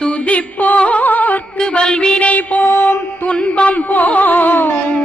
துதிப்போர்க்கு வல்வினை போம் துன்பம் போம்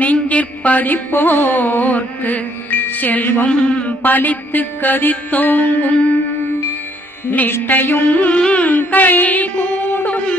நெஞ்சிற்பதிப்போர்க்கு செல்வம் பலித்து கதித்தோங்கும் நிஷ்டையும் கைகூடும்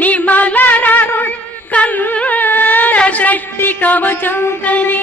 நிமலரருள் கந்த சக்தி கவசந்தனை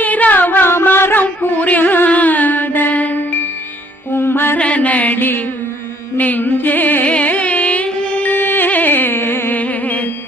அமரரிடத்தீரவமரம் புரியாத குமரனடி நெஞ்சே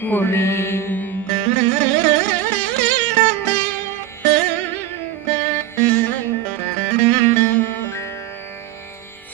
குழி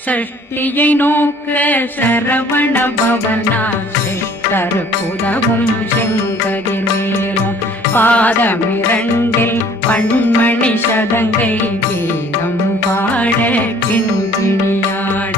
சஷ்டியை நோக்க சரவண பவனா சிஷ்டர் புதவும் செங்கதிர் மேலும் பாதமிரண்டில் பண்மணி சதங்கை கீதம் பாட கிண்கிணியாட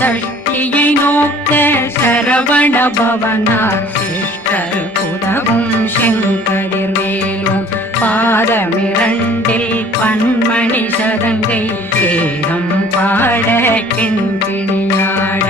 சஷ்டியை நோக்க சரவண பவனா சிஷ்டர் புதவும் செங்கதிர் மேலும் பாதமிரண்டில் பண்மணி சதங்கை கீதம் பாட கிண்கிணியாட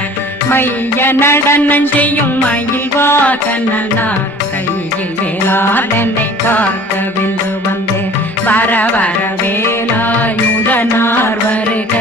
மைய நடனம் செய்யும் மயில்வாகனார் கையில் வேளாளனை காக்க வென்று வந்து வர வர வேலாயுதனார் வருக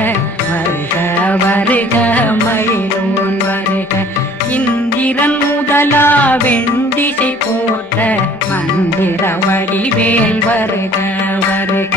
வருக வருக மயிலோன் வருக இந்திரன் முதலா வெண்டிசை போட்ட மந்திர வடிவேல் வருக வருக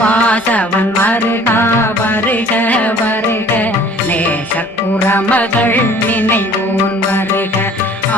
வாசவன் வருகா வருக வருக நேசக்குறமகள் நினைவோன் வருக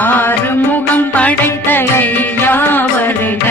ஆறுமுகம் படைத்த ஐயா வருக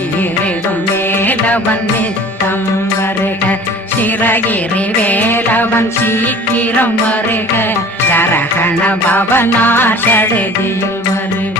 ஈரிடும் வேலவன் நித்தம் வருக சிறகிரி வேலவன் சீக்கிரம் வருக சரகண பவனா சடுதியில் வருக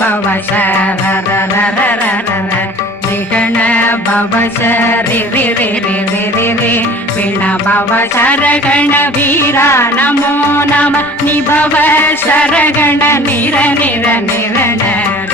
பவ சரண பவ சரி பிண பவ சரகண வீரா நமோ நம நிபவ சரகண நிர நிர நிரண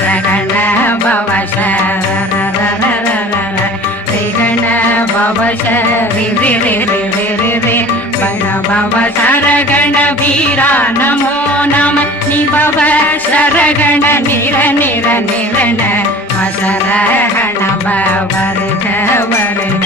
ரகண பவ சரண பவ சரி பண பவ சரகண வீரா நமோ நம நிபவ சரகண நிர நிர நிரண அசரகண வருக வருக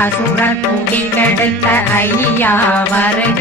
அசுர குடிகெடுத்த ஐயா வருக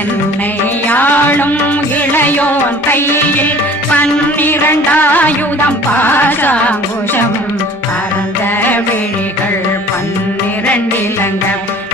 என்னை ஆளும் இளையோன் கையில் 12 பாசாங்குஷம் பரந்த விழிகள் 12 இலங்க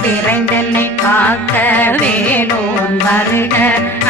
விரைந்தென்னை காக்க வேலோன் வருக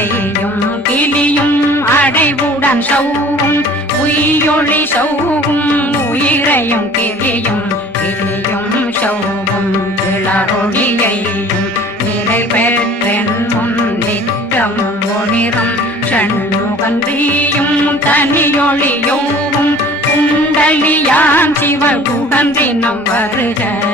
ஐயும் கிளியும் அடைவுடன் சௌவும் உயிரொளி சௌவும் உயிரையும் கிளியும் கிளியும் சௌவும் கிளரொளியையும் நிலை பெற்றென் முன் நித்தம் ஒளிரும் ஷண்முகந்தியும் தனியொளியோவும் குண்டலியான் சிவ குகந்தினம் வருக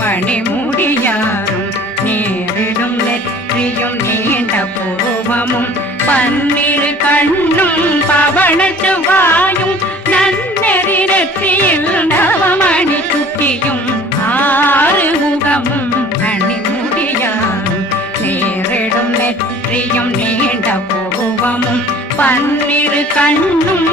மணிமுடியாரும் நேரிடும் நெற்றியும் நீண்ட பூவமும் 12 கண்ணும் பவன செவ்வாயும் நன்னெறி நெற்றியில் நவமணி சுட்டியும் 6 முகமும் மணிமுடியாரும் நேரிடும் நெற்றியும் நீண்ட பூவமும் 12 கண்ணும்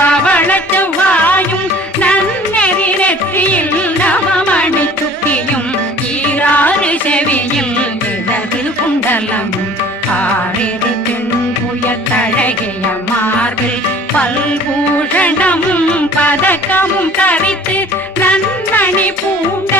பவன செவ்வாயும் நன்னெறி நெற்றியில் நவமணி சுட்டியும் 6 செவியில் இடது குண்டலமும் 6 தின்புய தழகிய மார்பில் பல்பூஷணமும் பதக்கமும் தரித்து நன்மணி பூண்ட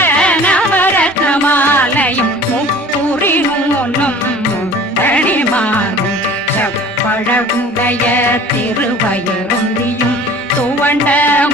நவரத்ன மாலையும் முப்புரி நூலும் முத்தணிமாறும் செப்பழகுடைய திருவயருந்தியும் துவண்ட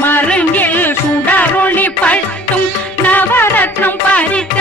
மருங்கில் சுடரொளி பட்டும் நவரத்னம் பறித்த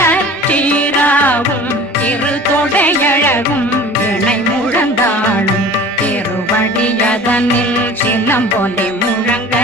நச்சீராவும் திருத்தொடையழகும் இணை முழந்தாளும் திருவடியதனில் சிலம்பொலி முழங்க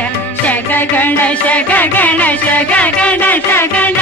சககண சககண சககண சகண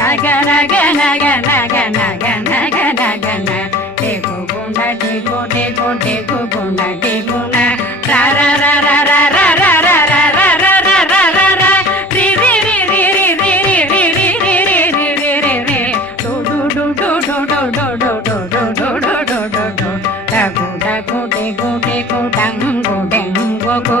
நக நக நக நக நக நக நக ந டேகு குண டேகு டேகு டேகு குண டேகு ந ர ர ர ர ர ர ர ர ர ர ர ர ர ர ர ரி ரி ரி ரி ரி ரி ரி ரி ரி ரி ரி ரி ரி ரி ரி டு டு டு டு டு டு டு டு டு டு டு டு டு டு டு டகு டகு டேகு டேகு டங்கு டெங்கு கு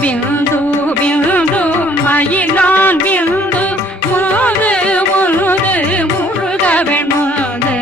பிந்து பிந்து மயிலான் பிந்து முது முது முருகவன் முது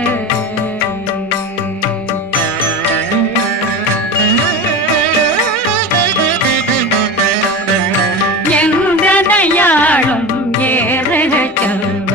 எந்தனையாளும் ஏறுக செல்வ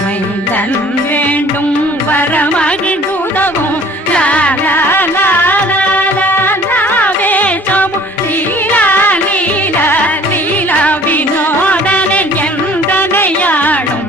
மைந்தன் வேண்டும் வரமகிழ்ந்துதவும் லா லா லா லா லா லாவே சமு லீலா லீலா லீலா வினோதனன் எந்தனையாளும்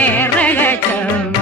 ஏறுக செல்வ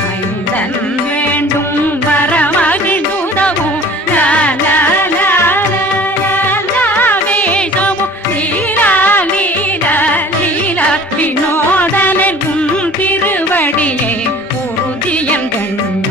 மைந்தன் வேண்டும் வரமகிழ்ந்துதவும் லா லா லா லா லா லாவே சமு லீலா லீலா லீலா வினோதனன் உன் திருவடியை உறுதியன் கண்ணும்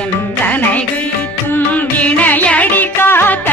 எந்தனைகளுக்கும் இணையடி காக்க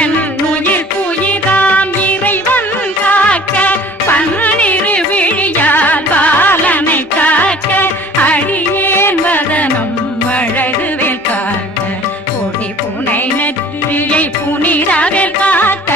என் உயிர் புயிராம் இறைவன் காக்க பன்னிரு விழியால் பாலனை காக்க அடியேன் வதனம் அழகுவேல் காக்க கொடி புனை நெற்றியை புனிதவேல் காக்க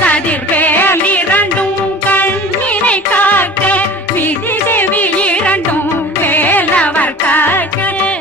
கதிர்வேல் இரண்டும் கண்ணினை காக்க விதி செவி இரண்டும் வேலவர் காக்க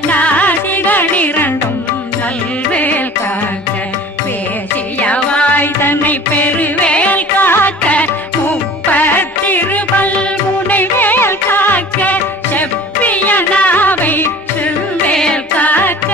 நாசிகள் இரண்டும் நல்வேல் காக்க பேசிய வாய் தன்னை பெருவேல் காக்க முப்பத்திருபல் முனைவேல் காக்க செப்பிய நாவை செவ்வேல் காக்க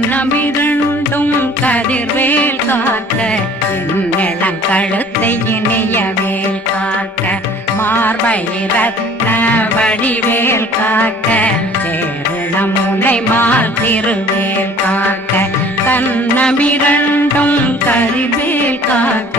கண்ணமிரண்டும் கதிர்வேல் காக்க இளங்கழுத்தை இணையவேல் காக்க மார்பை ரத்ன வடிவேல் காக்க சேரணமுனை மால் திருவேல் காக்க கண்ணமிரண்டும் கதிர்வேல் காக்க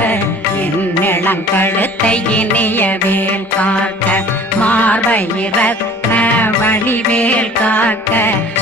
இளங்கழுத்தை இணையவேல் காக்க மார்பை ரத்ன வடிவேல் காக்க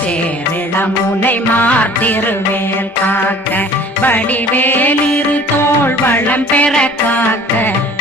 சேரிளமுனை மார்த்திருவேல் காக்க வடிவேல் இரு தோள் வளம் பெற காக்க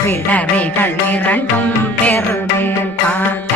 பிடரைகள் இரண்டும் பெருவேல் காக்க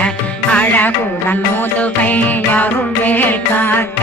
அழகுடன் முதுகை அருள்வேல் காக்க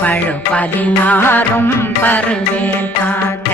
பழு 16 பருவேல் காக்க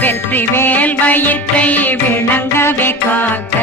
வெற்றி வேல் வயிற்றை விளங்கவே காக்க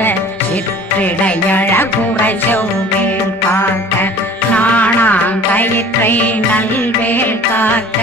சிற்றிடையழகுறை செவ்வேல் காக்க நாணாங்கயிற்றை நல்வேல் காக்க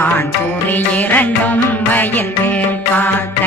ஆண் குறி இரண்டும் வயல்வேல் காக்க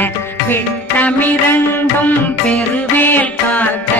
விட்டமிரண்டும் பெருவேல் காக்க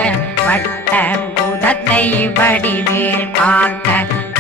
வட்ட புதத்தை வடிவேல் காக்க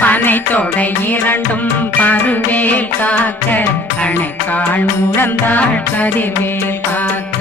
பனை தொடை இரண்டும் பருவேல் காக்க கணைக்கால் முழந்தாள் கதிர்வேல் காக்க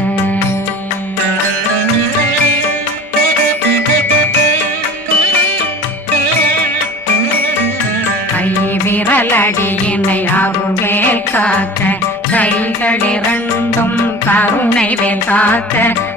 விரலடியினை அருள்வேல் காக்க கைகள் இரண்டும் கருணை வேல் காக்க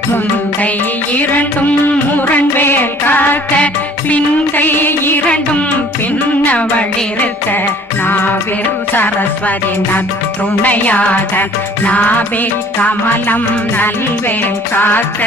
முன்கை இரண்டும் முரண்வேல் காக்க பின்கை இரண்டும் பின்னவளிருக்க நாவில் சரஸ்வதி நற்றுணையாக நாபி கமலம் நல்வேல் காக்க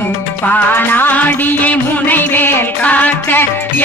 முப்பானாடியை முனைவேல் காக்க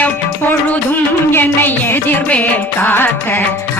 எப்பொழுதும் என்னை எதிர்வேல் காக்க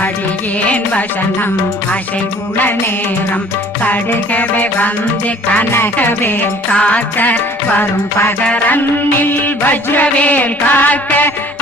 அடியேன் வசனம் அசைவுள நேரம் கடுகவே வந்து கனகவேல் காக்க வரும் பகரன்னில் வஜ்ரவேல் காக்க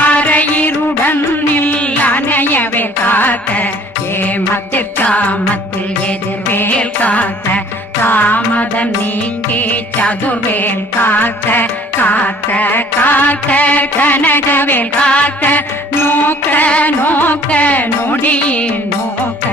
அரையிருடன் அணையவேல் காக்க ஏமத்தில் காமத்தில் எதிர்வேல் காக்க தாமதம் நீங்கி சதுர்வேல் காக்க காக்க காக்க கனகவேல் காக்க நோக்க நோக்க நொடியில் நோக்க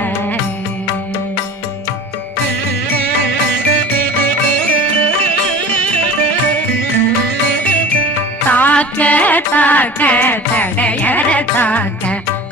தாக்க தாக்க தடையற தாக்க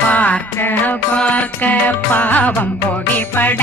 பார்க்க பார்க்க பாவம் பொடிபட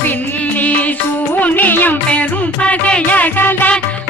பில்லி சூனியம் பெரும் பகையகல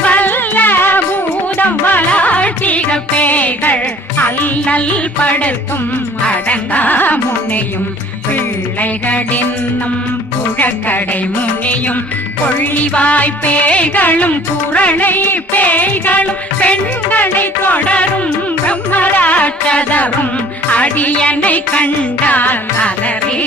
வல்ல பூதம் வளாட்டிக பேய்கள் அல்லல் படுத்தும் அடங்கா முனையும் பிள்ளைகளின்னும் புழக்கடை முனியும் கொள்ளிவாய் பேய்களும் குரளை பேய்களும் பெண்களை தொடரும் பிரம்மராட்சதரும் அடியனை கண்டால் அலறி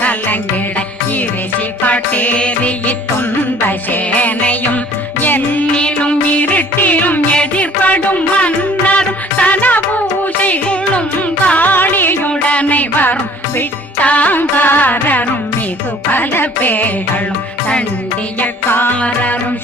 கலங்கிட இரிசி காட்டேறி துன்ப சேனையும் என்னிலும் இருட்டிலும் எதிர்படும் மன்னரும் தனபூசைகளும் காளியுடனை வரும் விட்டாங்காரரும் மிகு பல பேர்களும் தண்டியக்காரரும்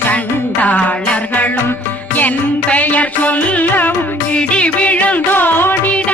சண்டாளர்களும் என் பெயர் சொல்லவும் இடி விழுந்தோடிட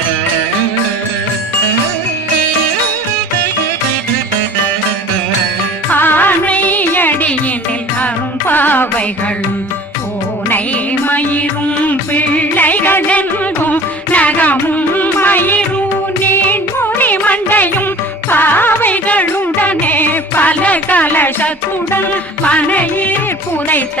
ஆனையடியினில் அரும்பாவைகளும் பூனை மயிரும் பிள்ளைகளெங்கும் நகமும் மயிரும் நீண்முடி மண்டையும் பாவைகளுடனே பல கலசத்துடன் மனையில் புதைத்த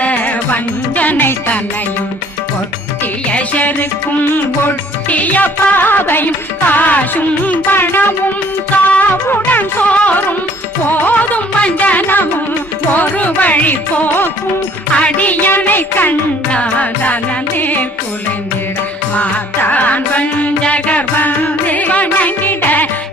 வஞ்சனை தன்னையும் ஒட்டிய செருக்கும் ஒட்டிய பாவையும் காசும் பணமும் காவுடன் சோறும் போதும் வஞ்சனமும் ஒரு வழி போக்கும் அடியனை கண்டாலே குலைந்திட மாதான் வஞ்சகர் வந்து வணங்கிட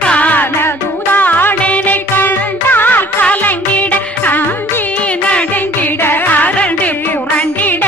காலதுதாடனை கண்டால் கலங்கிட காஞ்சி நடுங்கிட அரண்டு புரண்டிட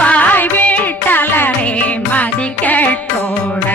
வாய் வீட்டலரே மதி கேட்டோட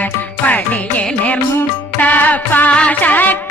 படியே நிர்முட்ட பாச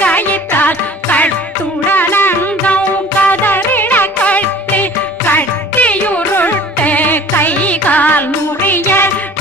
கயிற்றால் கட்டுடலங்கம் கதறிட கட்டி கட்டியுருட்டு கை கால் முறிய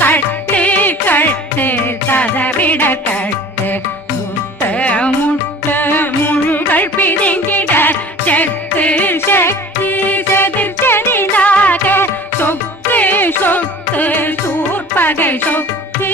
கட்டு கட்டு கதறிட கட்டு முட்ட முட்ட முள்கள் பிதுங்கிட செக்கு செக்கு செதிர் செதிலாக சொக்கு சொக்கு சூர்பகை சொக்கு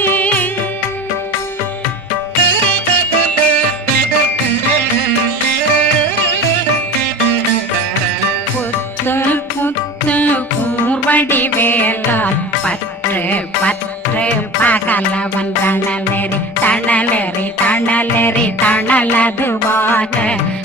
புத்து புத்து கூர்வடி வேலால் பற்று பற்று பகலவன் தணலெறி தணலெறி தணலெறி தணலதுவாக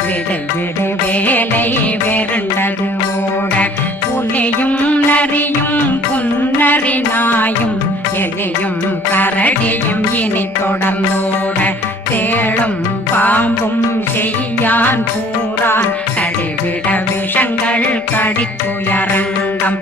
விடு விடு வேலை வெருண்டது ஓட புலியும் நரியும் புன்னரி நாயும் எலியும் கரடியும் இனி தொடர்ந்தோட தேளும் பாம்பும் செய்யான் பூரான் கடிவிட விஷங்கள் கடித்துயரங்கம்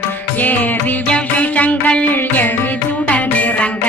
ஏறிய விஷங்கள் எளிதுடன் இறங்க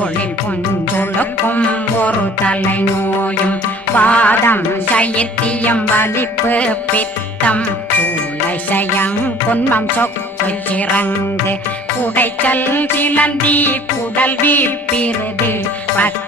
ஒளி பொஞ்சொழுக்கும் ஒரு தலை நோயும் வாதம் சைத்தியம் வலிப்பு பித்தம் சூளைசயம் பொன்மம் சொக்கு சிறங்கு குடைச்சல் சிலந்தி குடல் வீப்பிருது பக்க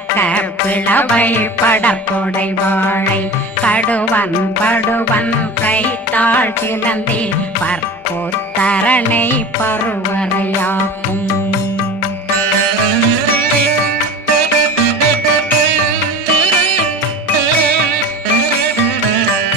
பிளவை படற்கொடை வாழை கடுவன் படுவன் கைத்தாள் சிலந்தி பற்போத்தரணை பருவரையாக்கும்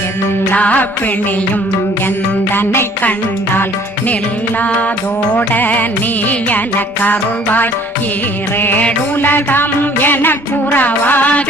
எல்லா பிணியும் எந்தனை கண்டால் நில்லாதோட நீ என கருள்வாய் ஈரேடுலகம் என குறவாக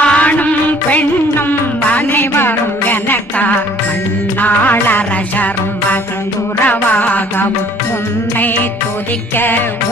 ஆணும் பெண்ணும் அனைவரும் எனக்கா மண்ணாளரசரும் மகிழ்ந்துறவாகவும் உன்னை துதிக்க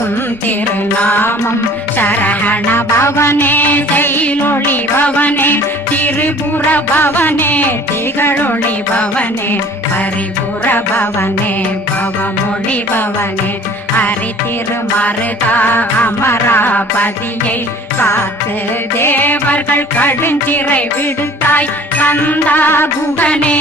உன் திருநாமம் சரஹண பவனே செயலொளி பவனே திரிபுர பவனே திகழொளி பவனே பரிபுர பவனே பவமொழி பவனே ஹரி திருமருகா அமராபதியை காத்து தேவர்கள் கடுஞ்சிறை விடுத்தாய் கந்தா குகனே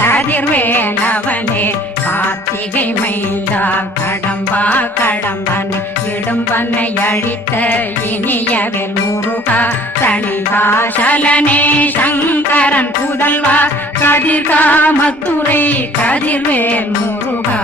கதிர்வேலவனே கார்த்திகை மைந்தா கடம்பா கடம்பனை இடும்பனை அழித்த இனியவில் முருகா தனிவாசலனே சங்கரன் புதல்வா கதிர்காமத்துறை கதிர்வேல் முருகா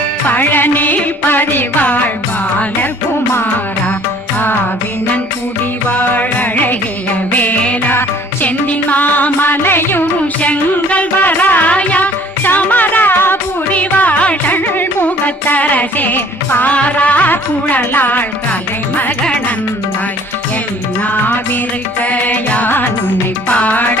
மலையுறும் செங்கல் வராயா சமராபுரி வாழல் முகத்தரசே பாரா குழலாள் கலைமகனந்தாய் என்னாவிருக்க யான் உன்னை பாட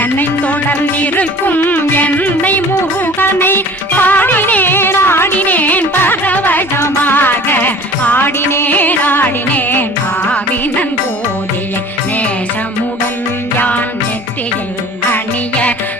என்னை தொடர்ந்திருக்கும் என்னை முருகனை பாடினேன் ஆடினேன் பரவசமாக ஆடினேன் ஆடினேன் ஆவினன் போதிய நேசமுடன் யான் நெற்றியில் அணிய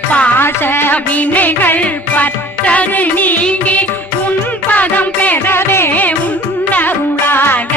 பாச வினைகள் பற்றது நீங்கி உன் பதம் பெறவே உன்னருளாக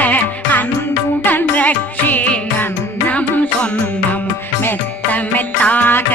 அன்புடன் ரட்சி அன்னம் சொன்னம் மெத்த மெத்தாக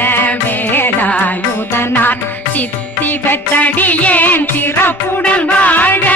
வேலாயுதனார் சித்தி பெற்றடியேன் சிறப்புடன் வாழ்க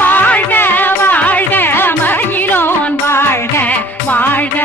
வாழ்க வாழ்க மயிலோன் வாழ்க வாழ்க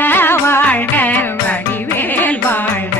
வாழ்க வடிவேல் வாழ்க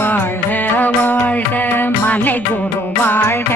வாழ்க வாழ்க மலை குரு வாழ்க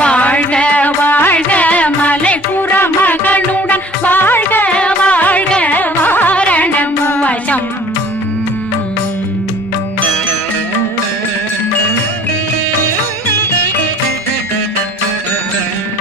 வாழ்க வாழ்க மலை புற மகளுடன் வாழ்க வாழ்க வாரணம் வசம்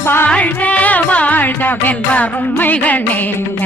வாழ்க வாழ்க வென்றருமைகள் நீங்க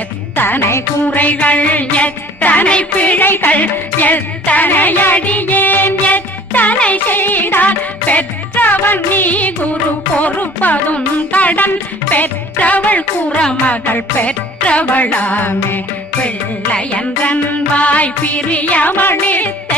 எத்தனை குறைகள் எத்தனை பிழைகள் எத்தனை அடியேன் எத்தனை செய்தார் பெற்றவன் நீ குரு பொறுப்பதும் கடன் பெற்றவள் குறமகள் பெற்றவளாமே பிள்ளையன்றன் வாய் பிரியவழித்த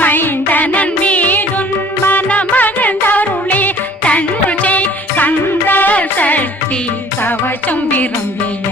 மைந்தனன் மீதுன் மனமகந்தருளே தன்னை கந்த சக்தி கவசம் விரும்பிய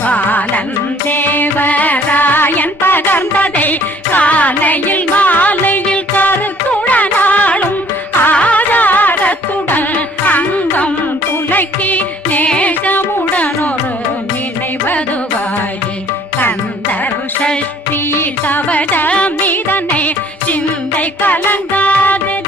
பாலன் தேவராயன் பகர்ந்ததை காலையில் மாலையில் கருத்துடனாலும் ஆதாரத்துடன் அங்கம் துலக்கி நேசமுடன் ஒரு நினைவதுவாகி கந்தர் சஷ்டி கவசம் இதனை சிந்தை கலங்காது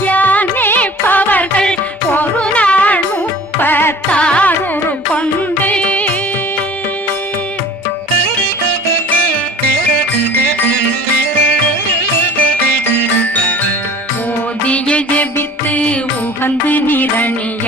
தியானிப்பவர்கள் ஒரு நாள் 36 கொண்டு ஓதிய ஜெபித்து உகந்து நிரணிய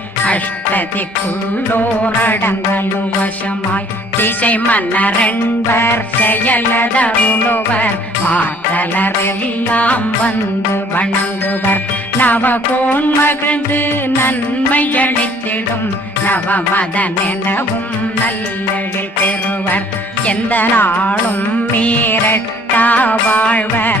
அஷ்டதிக்குள்ளோரடங்கலும் வசமாய் திசை மன்னரென்பர் செயலதருளுவர் மாற்றலரெல்லாம் வந்து வணங்குவர் நவகோன் மகிழ்ந்து நன்மை அளித்திடும் நவமதனெனவும் நல்லெழில் பெறுவர் எந்த நாளும் மீறட்டா வாழ்வர்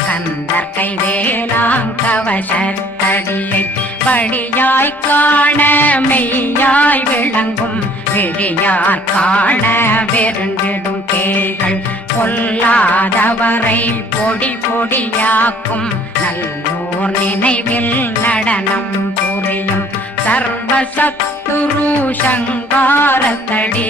கந்தர் கைவேலாம் கவசத்தடியை வழியாய் காண மெய்யாய் விளங்கும் விழியார் காண வெருண்டிடும் கேள்கள் பொல்லாதவரை பொடி பொடியாக்கும் நல்லோர் நினைவில் நடனம் புரியும் சர்வசத்துரு சங்காரத்தடி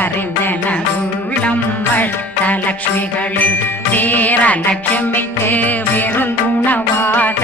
அறிந்தனருள்ளம் வட்டலட்சுமிகளில் சேரலட்சுமிக்கு விருந்துணவாக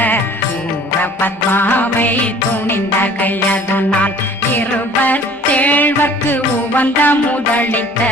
பத்மாவை துணிந்த கையதனால் 27 உவந்த முதலித்த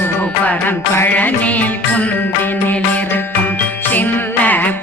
ஊபரன் பழனி குந்தினில் இருக்கும் சின்ன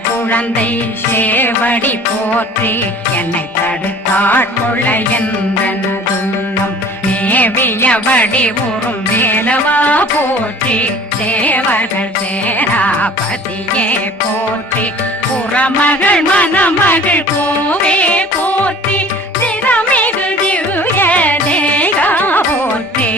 குழந்தை சேவடி போற்றி என்னை தடுத்தாட்கொள்ள என்றனதுள்ளம் மேவியபடி உறும் வேலவா போற்றி தேவர்கள் சேராபதியே போற்றி புறமகள் மணமகள் கோவே போற்றி திறமிகு திவ்ய தேகா போற்றி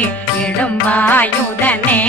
இடும்பாயுதனே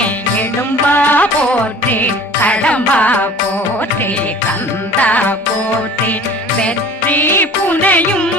இடும்பா போற்றி கடம்பா போற்றி கந்தா போற்றி வெற்றி புனையும்